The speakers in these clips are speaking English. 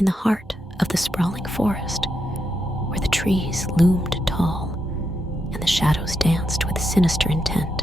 In the heart of the sprawling forest, where the trees loomed tall and the shadows danced with sinister intent,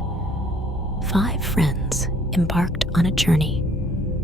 5 friends embarked on a journey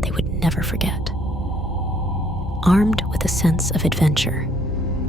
they would never forget. Armed with a sense of adventure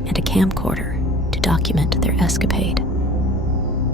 and a camcorder to document their escapade,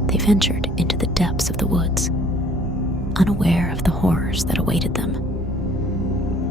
they ventured into the depths of the woods, unaware of the horrors that awaited them.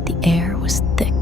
The air was thick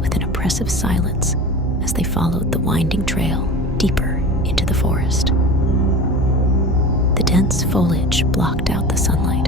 with an oppressive silence as they followed the winding trail deeper into the forest. The dense foliage blocked out the sunlight,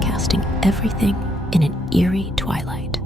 casting everything in an eerie twilight.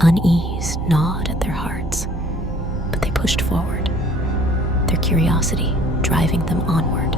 Unease gnawed at their hearts, but they pushed forward, their curiosity driving them onward.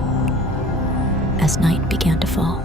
As night began to fall,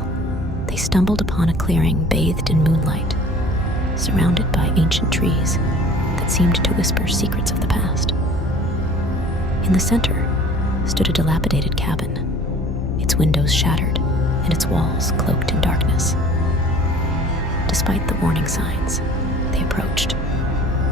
they stumbled upon a clearing bathed in moonlight, surrounded by ancient trees that seemed to whisper secrets of the past. In the center stood a dilapidated cabin, its windows shattered and its walls cloaked in darkness. Despite the warning signs, they approached,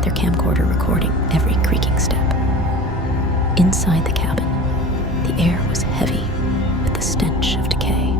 their camcorder recording every creaking step. Inside the cabin, the air was heavy with the stench of decay.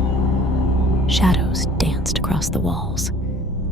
Shadows danced across the walls,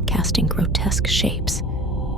casting grotesque shapes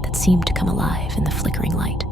that seemed to come alive in the flickering light.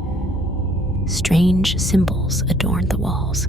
Strange symbols adorned the walls,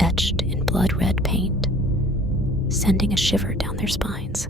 etched in blood-red paint, sending a shiver down their spines.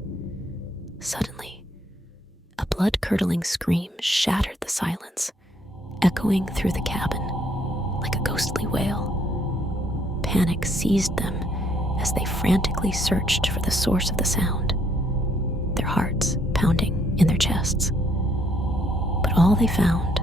Suddenly, a blood-curdling scream shattered the silence, echoing through the cabin like a ghostly wail. Panic seized them as they frantically searched for the source of the sound, their hearts pounding in their chests. But all they found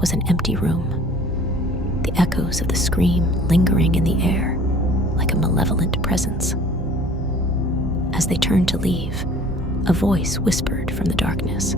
was an empty room, the echoes of the scream lingering in the air like a malevolent presence. As they turned to leave, a voice whispered from the darkness,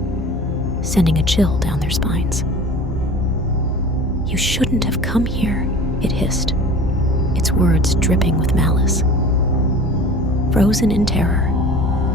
sending a chill down their spines. "You shouldn't have come here," it hissed, its words dripping with malice. Frozen in terror,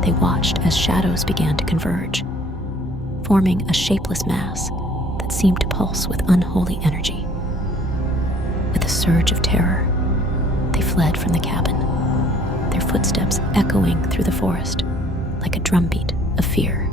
they watched as shadows began to converge, forming a shapeless mass that seemed to pulse with unholy energy. With a surge of terror, they fled from the cabin, their footsteps echoing through the forest like a drumbeat of fear.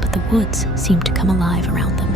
But the woods seemed to come alive around them,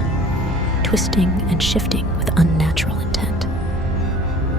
twisting and shifting with unnatural intent.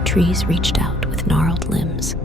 Trees reached out with gnarled limbs,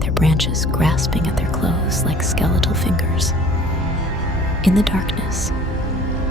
their branches grasping at their clothes like skeletal fingers. In the darkness,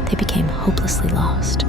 they became hopelessly lost,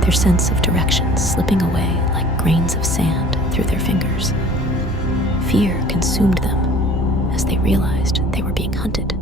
their sense of direction slipping away like grains of sand through their fingers. Fear consumed them as they realized they were being hunted,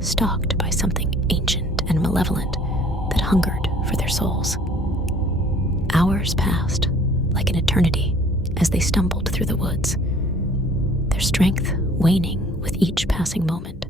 stalked by something ancient and malevolent that hungered for their souls. Hours passed like an eternity as they stumbled through the woods, their strength waning with each passing moment.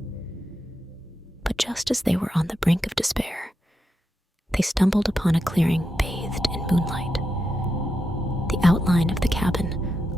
But just as they were on the brink of despair, they stumbled upon a clearing bathed in moonlight, the outline of the cabin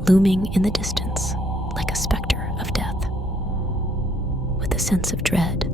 looming in the distance like a specter of death. With a sense of dread,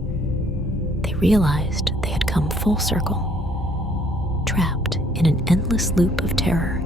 they realized they had come full circle, trapped in an endless loop of terror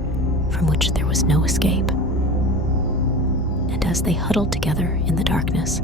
from which there was no escape. And as they huddled together in the darkness,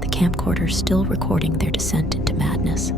the camcorder still recording their descent into madness,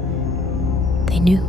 they knew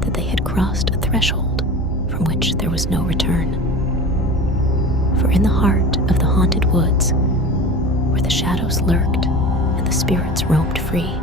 that they had crossed a threshold from which there was no return. For in the heart of the haunted woods, where the shadows lurked and the spirits roamed free,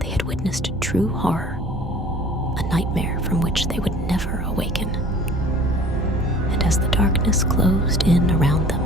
they had witnessed true horror, a nightmare from which they would never awaken. And as the darkness closed in around them,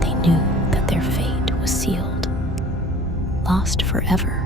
they knew that their fate was sealed, lost forever